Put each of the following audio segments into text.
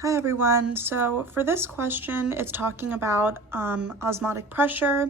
Hi everyone. So for this question, it's talking about osmotic pressure,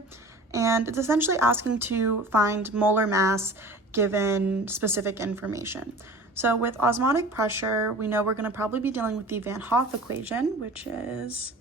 and it's essentially asking to find molar mass given specific information. So with osmotic pressure, we know we're going to probably be dealing with the Van Hoff equation, which is,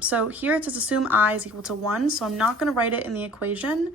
so here it says assume I is equal to 1, so I'm not going to write it in the equation.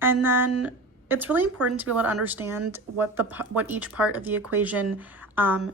And then it's really important to be able to understand what each part of the equation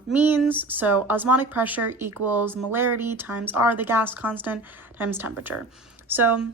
means. So osmotic pressure equals molarity times R, the gas constant, times temperature. So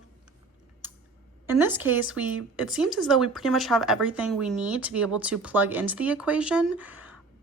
in this case, it seems as though we pretty much have everything we need to be able to plug into the equation,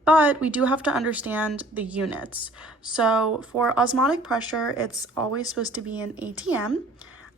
but we do have to understand the units. So for osmotic pressure, it's always supposed to be in ATM.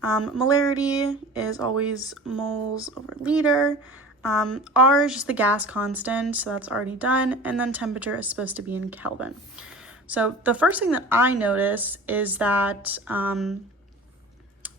Molarity is always moles over liter. R is just the gas constant, so that's already done. And then temperature is supposed to be in Kelvin. So the first thing that I notice is that when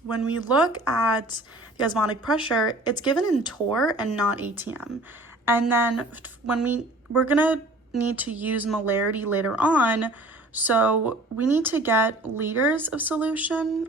we look at the osmotic pressure, it's given in torr and not ATM. And then when we're gonna need to use molarity later on, so we need to get liters of solution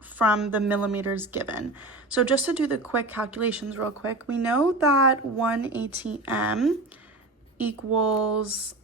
from the millimeters given. So just to do the quick calculations real quick, we know that 1 ATM equals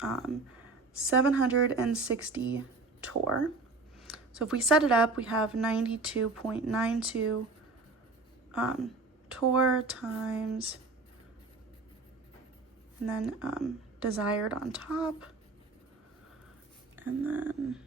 760 torr. So if we set it up, we have 92.92 torr times, and then desired on top, and then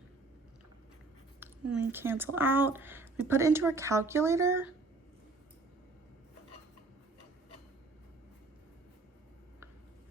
we cancel out. We put it into our calculator.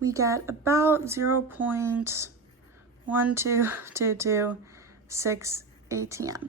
We get about 0.12226 ATM.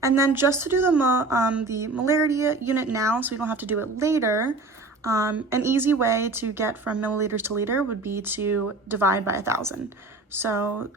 And then just to do the molarity unit now, so we don't have to do it later, an easy way to get from milliliters to liter would be to divide by 1,000. So,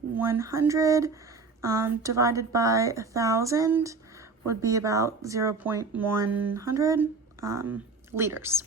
100 divided by 1,000 would be about 0.100 liters.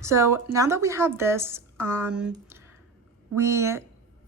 So now that we have this, we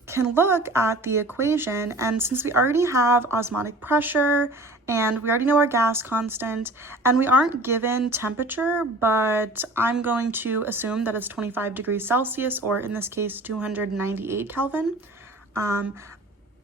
can look at the equation, and since we already have osmotic pressure and we already know our gas constant, and we aren't given temperature, but I'm going to assume that it's 25 degrees Celsius, or in this case 298 Kelvin,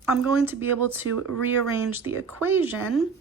I'm going to be able to rearrange the equation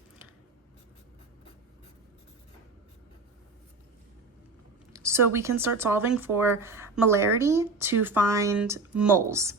so we can start solving for molarity to find moles.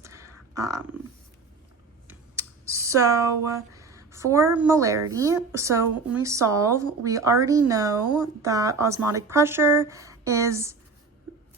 So for molarity, so when we solve, we already know that osmotic pressure is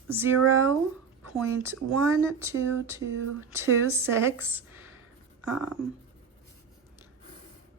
0.12226,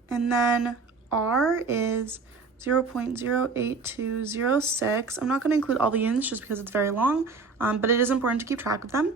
and then R is 0.08206. I'm not going to include all the units just because it's very long, but it is important to keep track of them.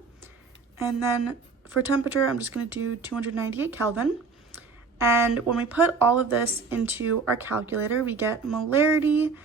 And then for temperature, I'm just going to do 298 Kelvin. And when we put all of this into our calculator, we get molarity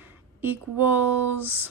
equals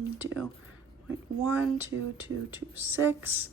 0.12226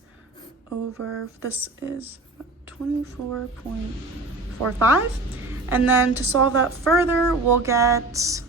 over, this is 24.45. And then to solve that further, we'll get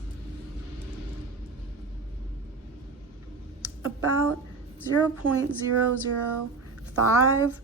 about 0.005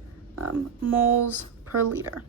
moles per liter.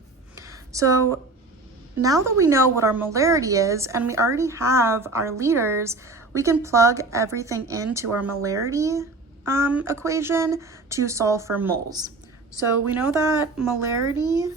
So now that we know what our molarity is and we already have our liters, we can plug everything into our molarity equation to solve for moles. So we know that molarity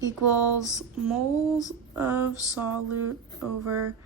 equals moles of solute over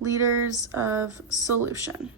liters of solution.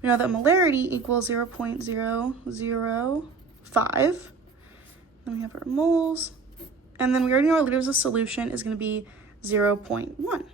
We know that molarity equals 0.005. Then we have our moles, and then we already know our liters of solution is going to be 0.1.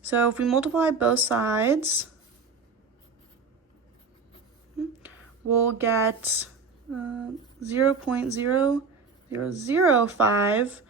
So if we multiply both sides, we'll get 0.0005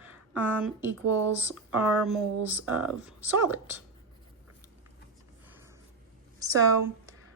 equals our moles of solute. So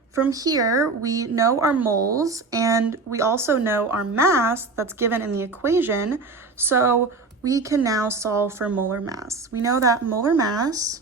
from here, we know our moles and we also know our mass that's given in the equation. So we can now solve for molar mass. We know that molar mass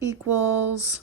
equals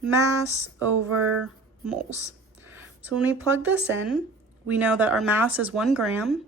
mass over moles. So when we plug this in, we know that our mass is 1 gram,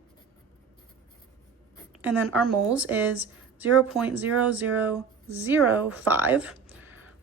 and then our moles is 0.0005,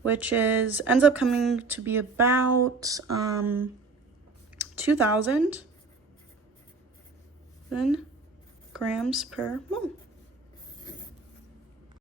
which ends up coming to be about 2,000 grams per mole.